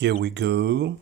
Here we go.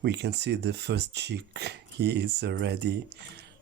We can see the first chick. He is already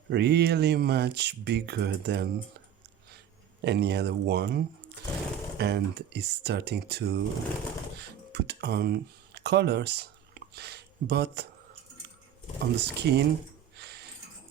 really much bigger than any other one and is starting to put on colors both on the skin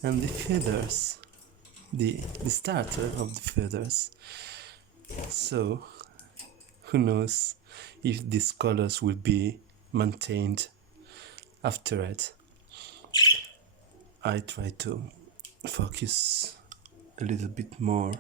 and the feathers, the starter of the feathers. So who knows if these colors will be maintained after it. I try to focus a little bit more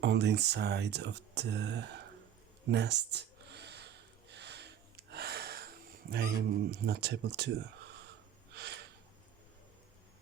on the inside of the nest. I am not able to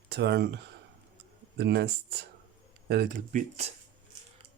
turn the nest a little bit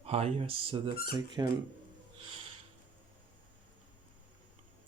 higher so that I can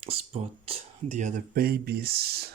spot the other babies.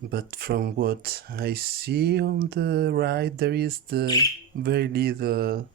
But from what I see on the right, there is the very little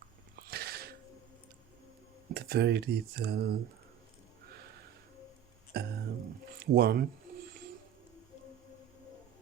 one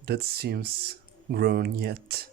that seems grown yet.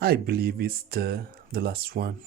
I believe it's the last one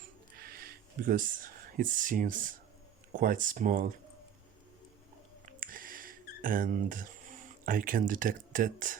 because it seems quite small, and I can detect that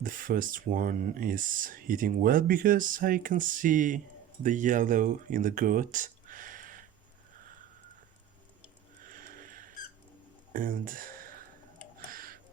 the first one is eating well because I can see the yellow in the goat, and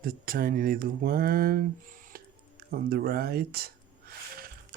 the tiny little one on the right.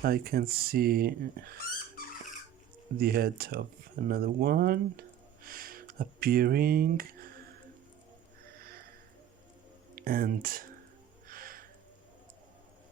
I can see the head of another one appearing, and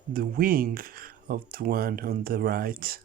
the wing of the one on the right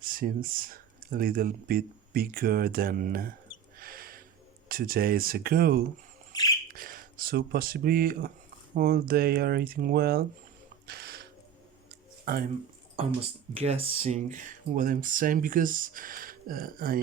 seems a little bit bigger than 2 days ago. So possibly all they are eating well. I'm almost guessing what I'm saying because I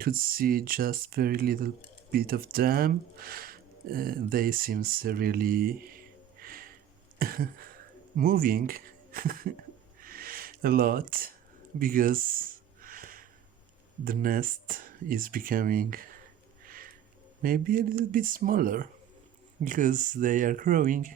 could see just very little bit of them. They seems really moving a lot because the nest is becoming maybe a little bit smaller because they are growing.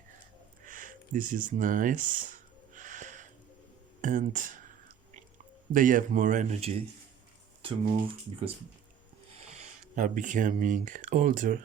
This is nice, and they have more energy to move because are becoming older,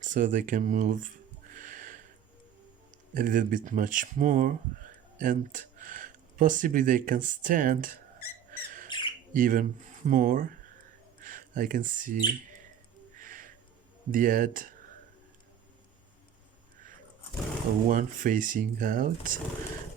so they can move a little bit much more, and possibly they can stand even more. I can see the head of one facing out.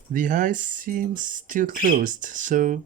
The eyes seem still closed, so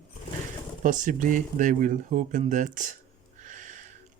possibly they will open that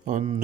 on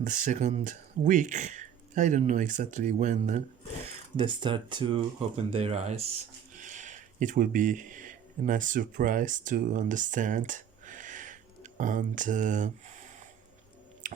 the second week. I don't know exactly when they start to open their eyes. It will be a nice surprise to understand. And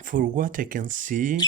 for what I can see,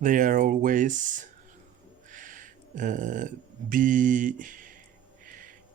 they are always be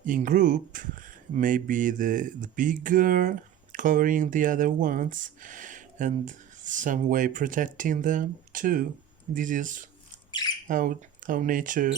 in group, maybe the bigger covering the other ones and some way protecting them too. This is how nature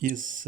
is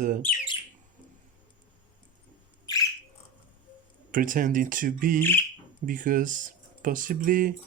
pretending to be, because possibly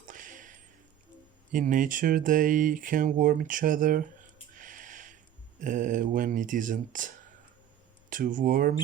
in nature they can warm each other when it isn't too warm,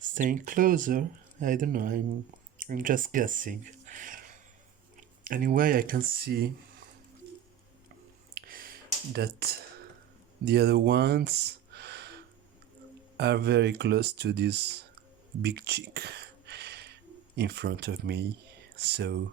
staying closer. I don't know, I'm just guessing. Anyway, I can see that the other ones are very close to this big chick in front of me, so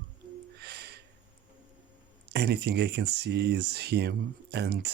anything I can see is him, and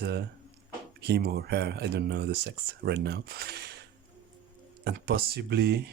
him or her, I don't know the sex right now, and possibly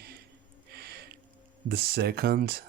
the second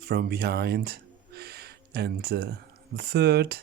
from behind, and the third.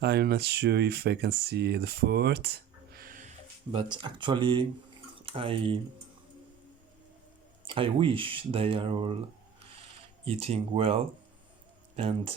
I'm not sure if I can see the fourth, but actually I wish they are all eating well and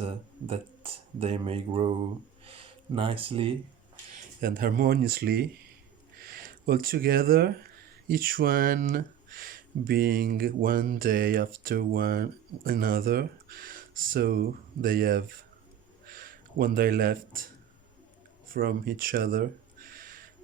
that they may grow nicely and harmoniously all together, each one being one day after one another, so they have one day left from each other.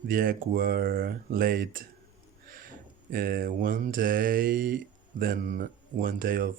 The egg were laid one day, then one day of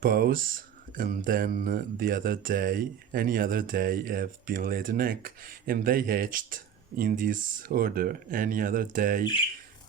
pause, and then the other day, any other day, have been laid an egg, and they hatched in this order. Any other day,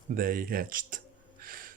they hatched.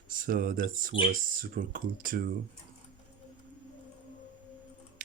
So that was super cool to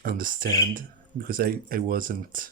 understand, because I wasn't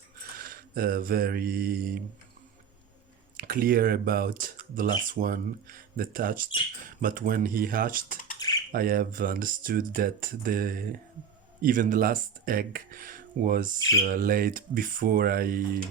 very clear about the last one that hatched, but when he hatched I have understood that even the last egg was laid before I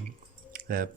have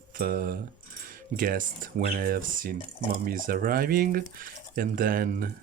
guessed when I have seen mommy's arriving, and then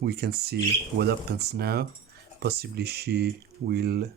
we can see what happens now. Possibly she will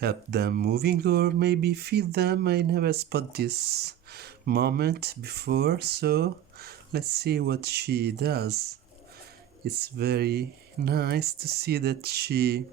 help them moving or maybe feed them. I never spot this moment before, so let's see what she does. It's very nice to see that she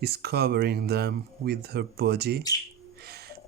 is covering them with her body,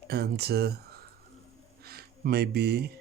and maybe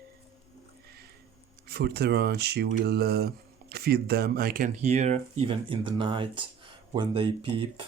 further on she will feed them. I can hear even in the night when they peep,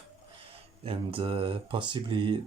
and possibly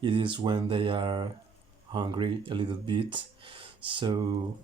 it is when they are hungry a little bit, so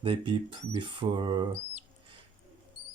they peep before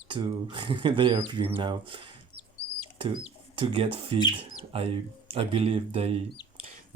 to they are peeping now to get feed. I believe they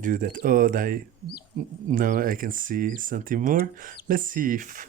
do that. Oh, they now I can see something more. Let's see if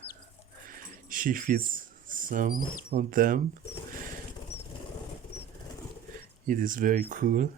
she feeds some of them. It is very cool.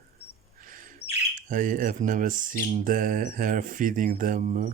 I have never seen her feeding them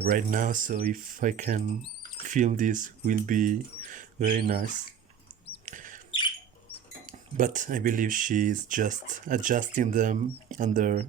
right now, so if I can film this will be very nice. But I believe she is just adjusting them under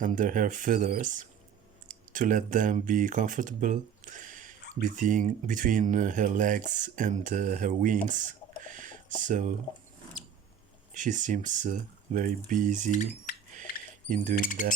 her feathers to let them be comfortable between her legs and her wings. So she seems very busy in doing that.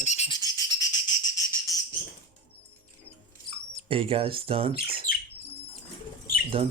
Hey guys, don't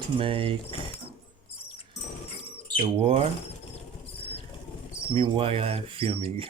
make a war meanwhile I'm filming.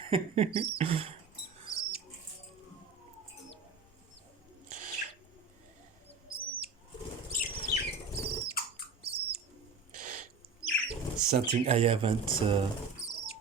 Something I haven't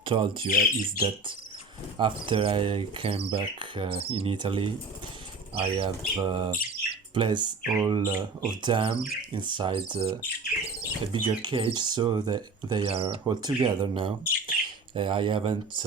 told you is that after I came back in Italy, I have placed all of them inside a bigger cage, so that they are all together now. I haven't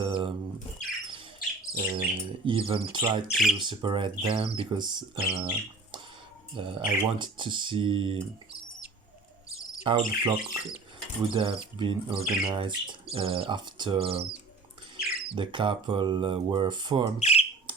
even tried to separate them because I wanted to see how the flock would have been organized after the couple were formed,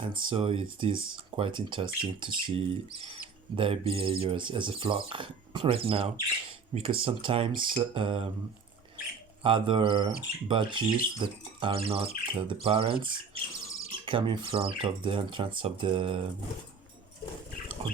and so it is quite interesting to see their behaviors as a flock right now, because sometimes other budgies that are not the parents come in front of the entrance of the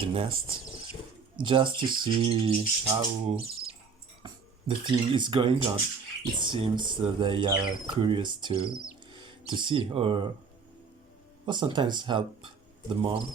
nest just to see how the thing is going on. It seems they are curious to see, or sometimes help the mom.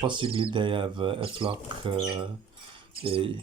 Possibly they have a flock a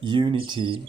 unity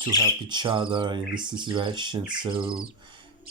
to help each other in this situation, so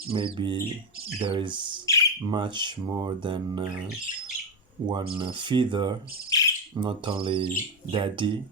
maybe there is much more than one feeder, not only daddy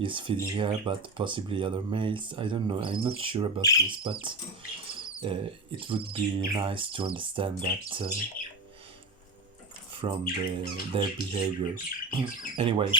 is feeding her, but possibly other males. I don't know, I'm not sure about this, but it would be nice to understand that from their behavior. Anyway,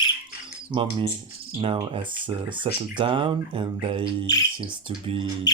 mommy now has settled down and they seems to be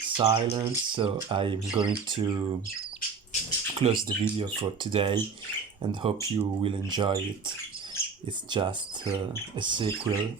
silent, so I'm going to close the video for today and hope you will enjoy it. It's just a sequel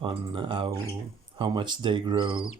on how much they grow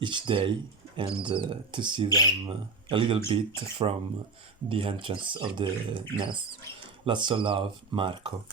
each day, and to see them a little bit from the entrance of the nest. Lots of love, Marco.